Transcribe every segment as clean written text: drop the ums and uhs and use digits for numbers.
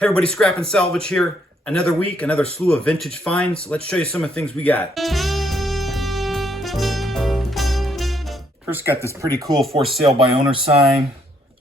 Hey everybody, Scrap and Salvage here. Another week, another slew of vintage finds. Let's show you some of the things we got. First got this pretty cool for sale by owner sign.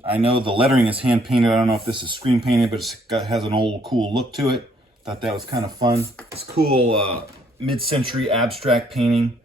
I know the lettering is hand painted. I don't know if this is screen painted, but it has an old cool look to it. Thought that was kind of fun. It's cool mid-century abstract painting.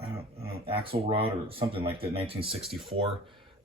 I don't know, axle rod or something like that, 1964.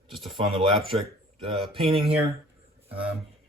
Just a fun little abstract painting here.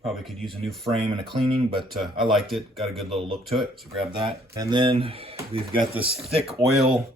Probably could use a new frame and a cleaning, but I liked it. Got a good little look to it, so grab that. And then we've got this thick oil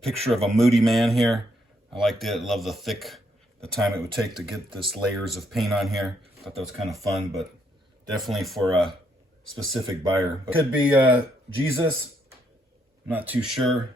picture of a moody man here. I liked it. Love the time it would take to get this layers of paint on here. Thought that was kind of fun, but definitely for a specific buyer. Could be Jesus. I'm not too sure,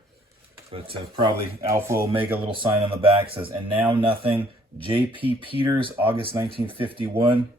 but probably Alpha Omega little sign on the back says, "And now nothing." J.P. Peters, August 1951.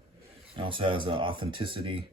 It also has authentication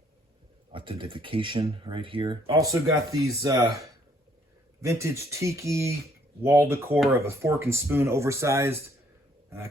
right here. Also got these vintage tiki wall decor of a fork and spoon, oversized.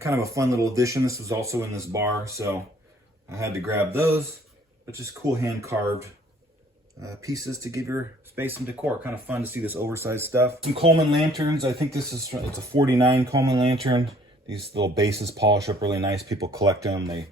Kind of a fun little addition. This was also in this bar, so I had to grab those. But just cool hand carved pieces to give your space some decor. Kind of fun to see this oversized stuff. Some Coleman lanterns. I think it's a 49 Coleman lantern. These little bases polish up really nice. People collect them. They,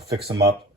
fix them up.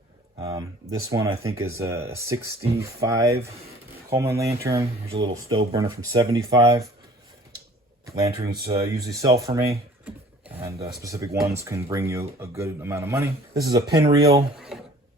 This one I think is a 65 Coleman lantern. Here's a little stove burner from 75. Lanterns usually sell for me, and specific ones can bring you a good amount of money. This is a pin reel,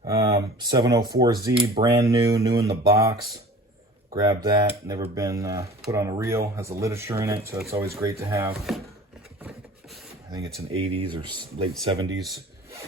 704Z, brand new in the box. Grab that. Never been put on a reel. Has a literature in it, so it's always great to have. I think it's an 80s or late 70s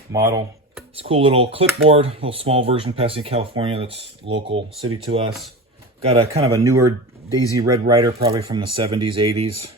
model. It's a cool little clipboard, little small version, Pasadena, California. That's local city to us. Got a kind of a newer Daisy Red Ryder, probably from the 70s, 80s.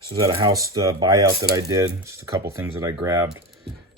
This was at a house buyout that I did. Just a couple things that I grabbed.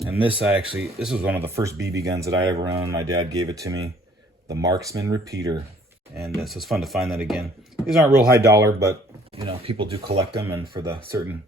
And this was one of the first BB guns that I ever owned. My dad gave it to me. The Marksman Repeater. And so it's fun to find that again. These aren't real high dollar, but people do collect them, and for the certain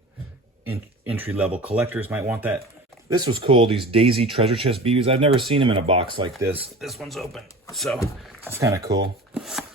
entry-level collectors might want that. This was cool, these Daisy treasure chest BBs. I've never seen them in a box like this. This one's open, so it's kind of cool.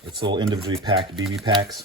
It's little individually packed BB packs.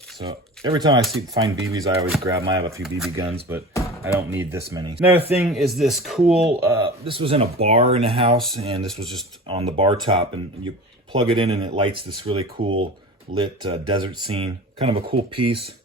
So every time I find BBs, I always grab them. I have a few BB guns, but I don't need this many. Another thing is this cool, this was in a bar in a house, and this was just on the bar top, and you plug it in and it lights this really cool lit desert scene. Kind of a cool piece.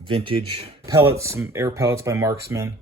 Vintage pellets, some air pellets by Marksman.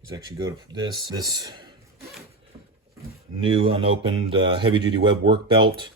Let's actually go to this new unopened heavy-duty web work belt.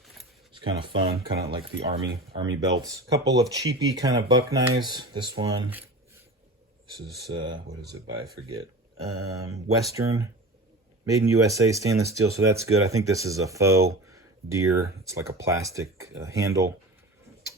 It's kind of fun, kind of like the army belts. A couple of cheapy kind of buck knives. This one, this is what is it by? I forget. Western, made in USA, stainless steel. So that's good. I think this is a faux deer. It's like a plastic handle,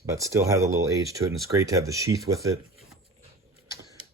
but still has a little age to it, and it's great to have the sheath with it.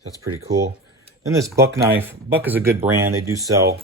That's pretty cool. And this buck knife, Buck is a good brand. They do sell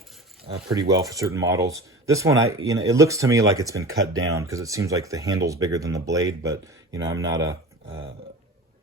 pretty well for certain models. This one, it looks to me like it's been cut down because it seems like the handle's bigger than the blade, but I'm not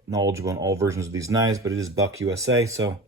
knowledgeable in all versions of these knives, but it is Buck USA, so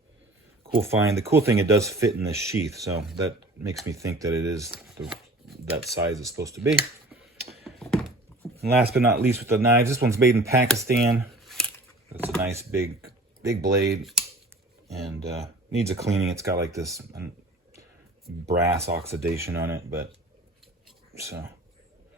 cool find. The cool thing, it does fit in this sheath, so that makes me think that it is that size it's supposed to be. And last but not least with the knives, this one's made in Pakistan. It's a nice big blade, and needs a cleaning. It's got like this brass oxidation on it, but so I'm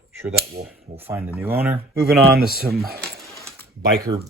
sure that we'll find a new owner. Moving on to some biker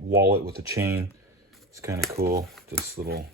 wallet with a chain. It's kind of cool. This little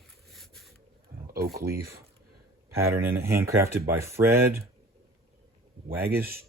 oak leaf pattern in it, handcrafted by Fred Waggish.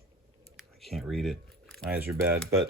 I can't read it. My eyes are bad, but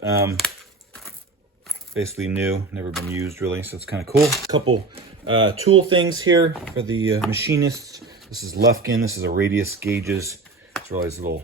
basically new, never been used really, so it's kind of cool. A couple tool things here for the machinists. This is Lufkin. This is a radius gauges. It's all these little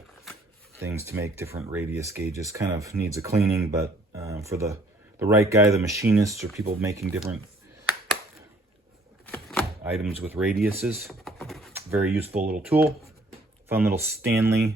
things to make different radius gauges. Kind of needs a cleaning, but for the right guy, the machinists or people making different items with radiuses. Very useful little tool. Fun little Stanley.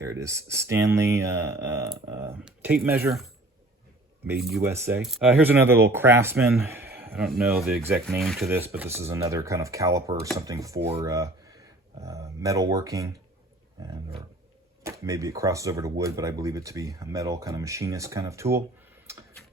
There it is, Stanley tape measure. Made USA. Here's another little Craftsman. I don't know the exact name to this, but this is another kind of caliper or something for metalworking, and or maybe it crosses over to wood, but I believe it to be a metal kind of machinist kind of tool.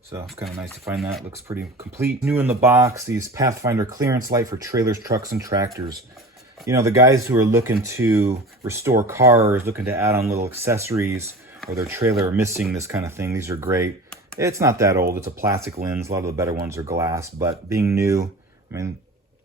So it's kind of nice to find that. Looks pretty complete. New in the box, these Pathfinder clearance light for trailers, trucks, and tractors. You know, the guys who are looking to restore cars, looking to add on little accessories, or their trailer are missing this kind of thing, these are great. It's not that old. It's a plastic lens. A lot of the better ones are glass, but being new, I mean,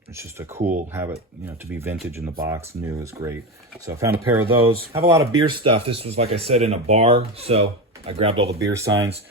it's just a cool habit, you know, to be vintage in the box. New is great. So I found a pair of those. Have a lot of beer stuff. This was, like I said, in a bar, so I grabbed all the beer signs.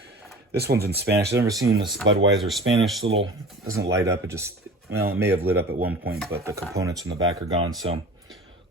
This one's in Spanish. I've never seen this Budweiser Spanish little, doesn't light up. It just, well, it may have lit up at one point, but the components in the back are gone. So,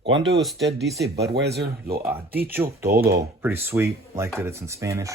cuando usted dice Budweiser, lo ha dicho todo. Pretty sweet. Like that it's in Spanish.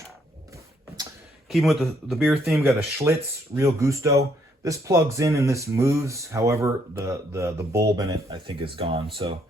Keeping with the beer theme, got a Schlitz Real Gusto. This plugs in this moves. However, the bulb in it, I think, is gone. So,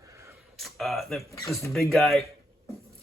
this is the big guy.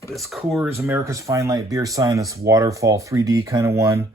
This Coors America's Fine Light beer sign, this waterfall 3D kind of one.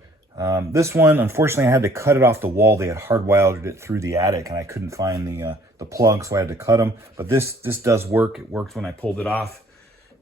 This one, unfortunately, I had to cut it off the wall. They had hardwired it through the attic, and I couldn't find the plug, so I had to cut them. But this does work. It worked when I pulled it off.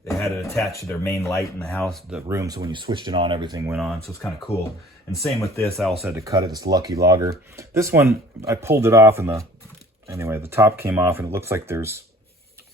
They had it attached to their main light in the house, the room, so when you switched it on, everything went on. So it's kind of cool. And same with this. I also had to cut it. This Lucky Lager. This one, I pulled it off, and the top came off, and it looks like there's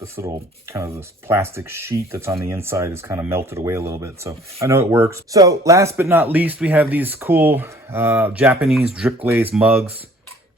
this little kind of this plastic sheet that's on the inside is kind of melted away a little bit. So I know it works. So last but not least, we have these cool Japanese drip glaze mugs.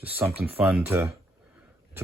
Just something fun to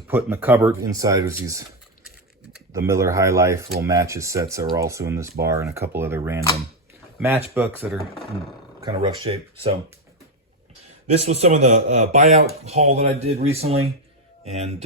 put in the cupboard. Inside is the Miller High Life little matches sets that are also in this bar, and a couple other random matchbooks that are in kind of rough shape. So this was some of the buyout haul that I did recently. And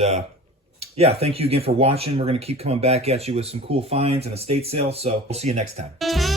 yeah, thank you again for watching. We're going to keep coming back at you with some cool finds and estate sales. So we'll see you next time.